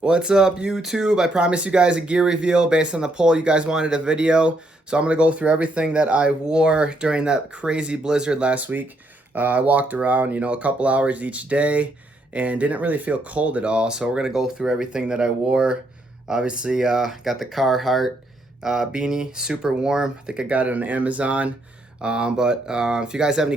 What's up, YouTube? I promised you guys a gear reveal based on the poll. You guys wanted a video, so I'm going to go through everything that I wore during that crazy blizzard last week. I walked around, a couple hours each day and didn't really feel cold at all, so we're going to go through everything that I wore. Obviously, got the Carhartt beanie, super warm. I think I got it on Amazon. But if you guys have any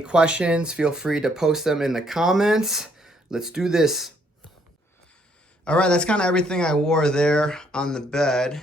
questions, feel free to post them in the comments. Let's do this. All right, that's kind of everything I wore there on the bed.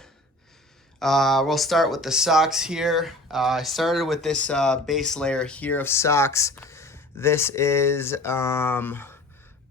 We'll start with the socks here. I started with this base layer here of socks. This is, I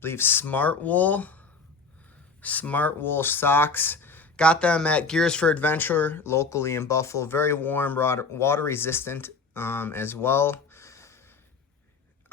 believe, Smart Wool socks. Got them at Gears for Adventure locally in Buffalo. Very warm, water resistant as well.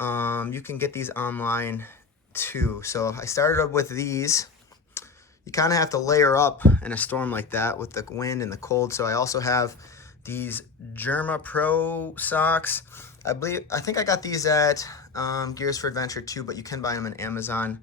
You can get these online too. So I started up with these. You kind of have to layer up in a storm like that with the wind and the cold. So I also have these Germa Pro socks. I think I got these at Gears for Adventure too, but you can buy them on Amazon.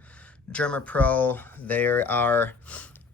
Germa Pro, they are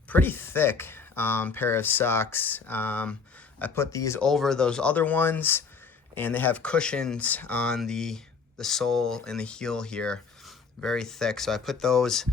pretty thick pair of socks. I put these over those other ones, and they have cushions on the sole and the heel here, very thick. So I put those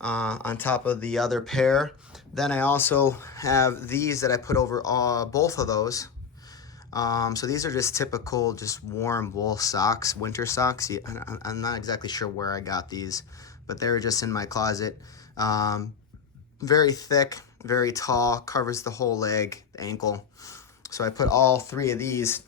on top of the other pair. Then I also have these that I put over both of those. So these are just typical, just warm wool socks, winter socks. I'm not exactly sure where I got these, but they were just in my closet. Very thick, very tall, covers the whole leg, the ankle. So I put all three of these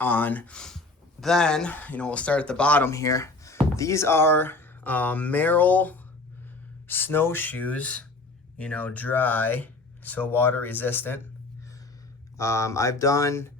on. Then, we'll start at the bottom here. These are Merrell snowshoes, dry, so water resistant. I've done,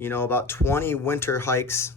about 20 winter hikes,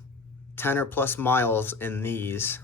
10 or plus miles in these.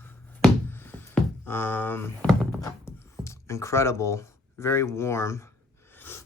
Incredible, very warm,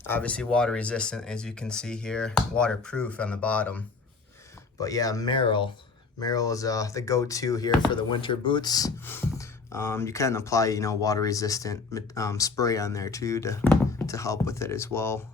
obviously water resistant, as you can see here, waterproof on the bottom. But yeah, Merrell is the go-to here for the winter boots. You can apply, water resistant spray on there too to help with it as well.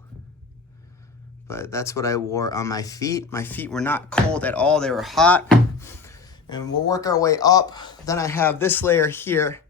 But that's what I wore on my feet. My feet were not cold at all, they were hot. And we'll work our way up. Then I have this layer here.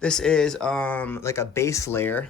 This is like a base layer.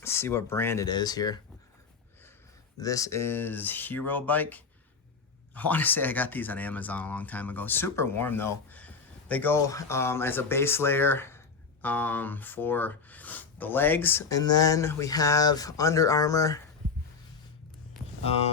Let's see what brand it is here. This is Hero Bike. I want to say I got these on Amazon a long time ago. Super warm though. They go as a base layer for the legs. And then we have Under Armour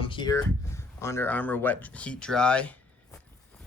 here. Under Armour Wet Heat Dry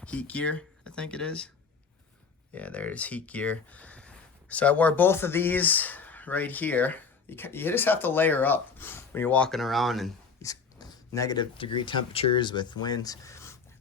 Heat Gear, I think it is. Yeah, there it is, Heat Gear. So I wore both of these right here. You just have to layer up when you're walking around in these -degree temperatures with winds.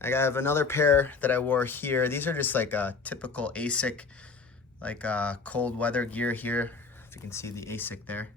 I have another pair that I wore here. These are just like a typical ASIC, like cold weather gear here. If you can see the ASIC there.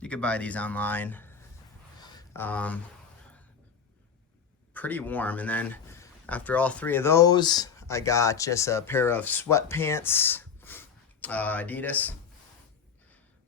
You could buy these online. Pretty warm. And then after all three of those, I got just a pair of sweatpants, Adidas,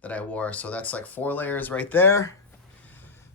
that I wore. So that's like 4 layers right there.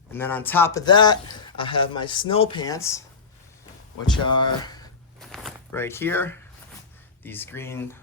And then on top of that, I have my snow pants, which are right here. These green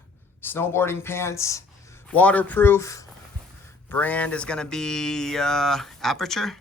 snowboarding pants, waterproof. Brand is gonna be Aperture.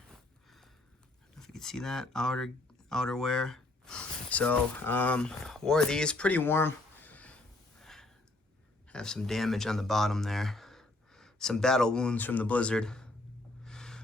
If you can see that, outerwear. So wore these, pretty warm. Have some damage on the bottom there. Some battle wounds from the blizzard.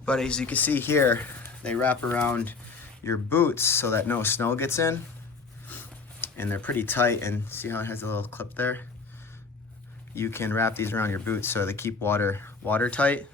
But as you can see here, they wrap around your boots so that no snow gets in. And they're pretty tight, and see how it has a little clip there? You can wrap these around your boots so they keep watertight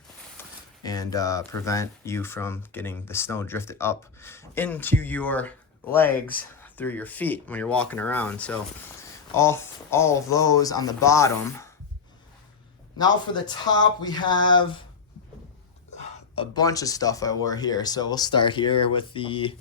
and prevent you from getting the snow drifted up into your legs through your feet when you're walking around. So all of those on the bottom. Now for the top, we have a bunch of stuff I wore here. So we'll start here with the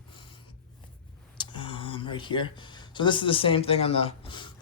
right here. So this is the same thing on the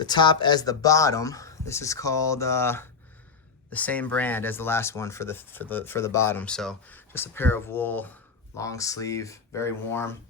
top as the bottom. This is called the same brand as the last one for the bottom. So just a pair of wool, long sleeve, very warm.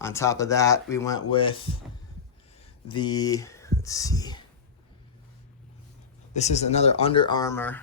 On top of that, we went with the, let's see, this is another Under Armour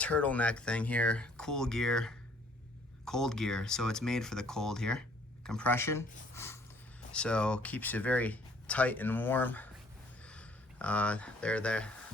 turtleneck thing here, cold gear. So it's made for the cold here, compression. So keeps you very tight and warm.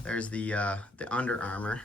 There's the Under Armour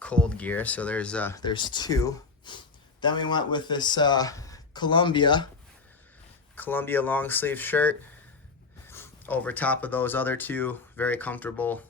cold gear. So there's two. Then we went with this Columbia long sleeve shirt over top of those other two, very comfortable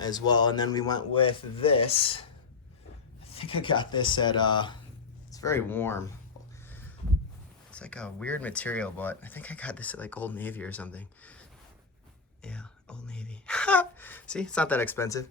as well. And then we went with this. I think I got this at it's very warm. It's like a weird material, but I think I got this at like Old Navy or something. Yeah, Old Navy. See, it's not that expensive.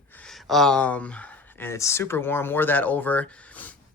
And it's super warm. Wore that over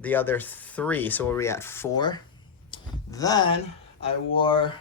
the other three. So where are we at? 4. Then I wore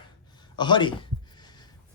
a hoodie.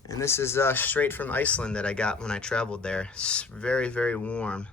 And this is straight from Iceland that I got when I traveled there. It's very, very warm.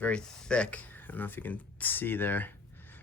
Very thick. I don't know if you can see there.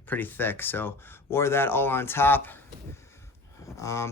Pretty thick. So wore that all on top.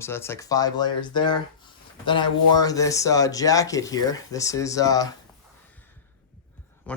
So that's like 5 layers there. Then I wore this jacket here. This is one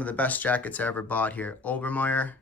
of the best jackets I ever bought here. Obermeyer.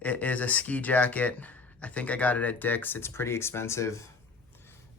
It is a ski jacket. I think I got it at Dick's. It's pretty expensive,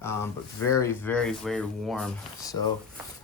but very, very, very warm. So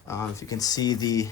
if you can see the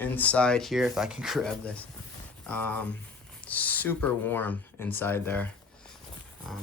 inside here, if I can grab this, super warm inside there.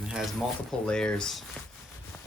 It has multiple layers.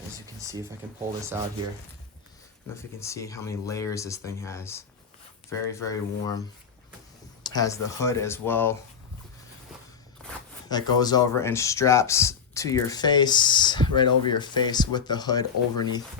As you can see, if I can pull this out here. I don't know if you can see how many layers this thing has. Very, very warm. Has the hood as well that goes over and straps to your face, right over your face with the hood underneath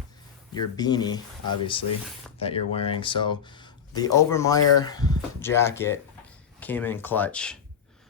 your beanie, obviously, that you're wearing. So the Obermeyer jacket came in clutch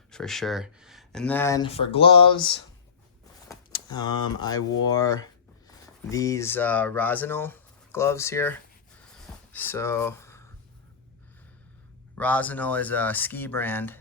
for sure. And then for gloves, I wore these Rossignol gloves here. So Rossignol is a ski brand.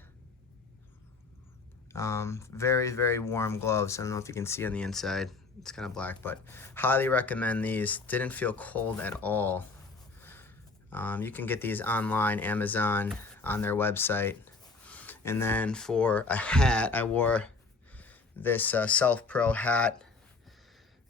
Very, very warm gloves. I don't know if you can see on the inside. It's kind of black, but highly recommend these. Didn't feel cold at all. You can get these online, Amazon, on their website. And then for a hat, I wore this Self Pro hat.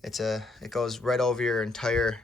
It goes right over your entire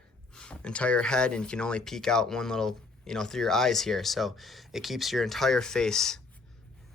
head, and you can only peek out one little, through your eyes here. So it keeps your entire face.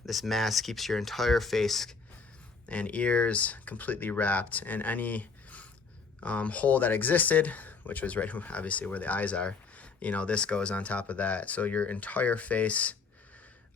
This mask keeps your entire face and ears completely wrapped, and any hole that existed, which was right obviously where the eyes are, this goes on top of that. So your entire face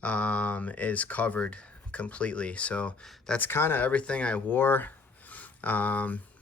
is covered completely. So that's kind of everything I wore.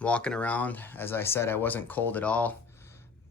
Walking around, as I said, I wasn't cold at all.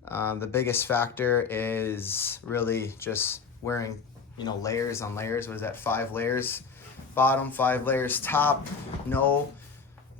The biggest factor is really just wearing layers on layers. What is that? 5 layers bottom, 5 layers top. No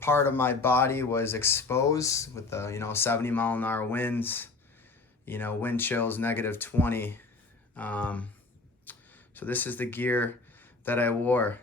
part of my body was exposed with the 70-mile-an-hour winds, wind chills -20. So this is the gear that I wore.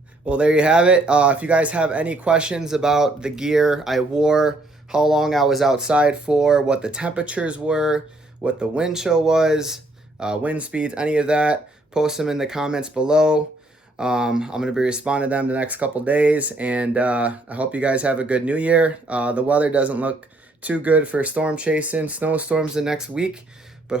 Well, there you have it. If you guys have any questions about the gear I wore, how long I was outside for, what the temperatures were, what the wind chill was, wind speeds, any of that, post them in the comments below. I'm going to be responding to them the next couple days, and I hope you guys have a good new year. The weather doesn't look too good for storm chasing, snowstorms the next week, but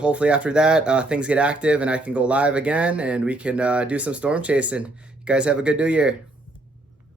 hopefully after that things get active and I can go live again and we can do some storm chasing. You guys have a good new year.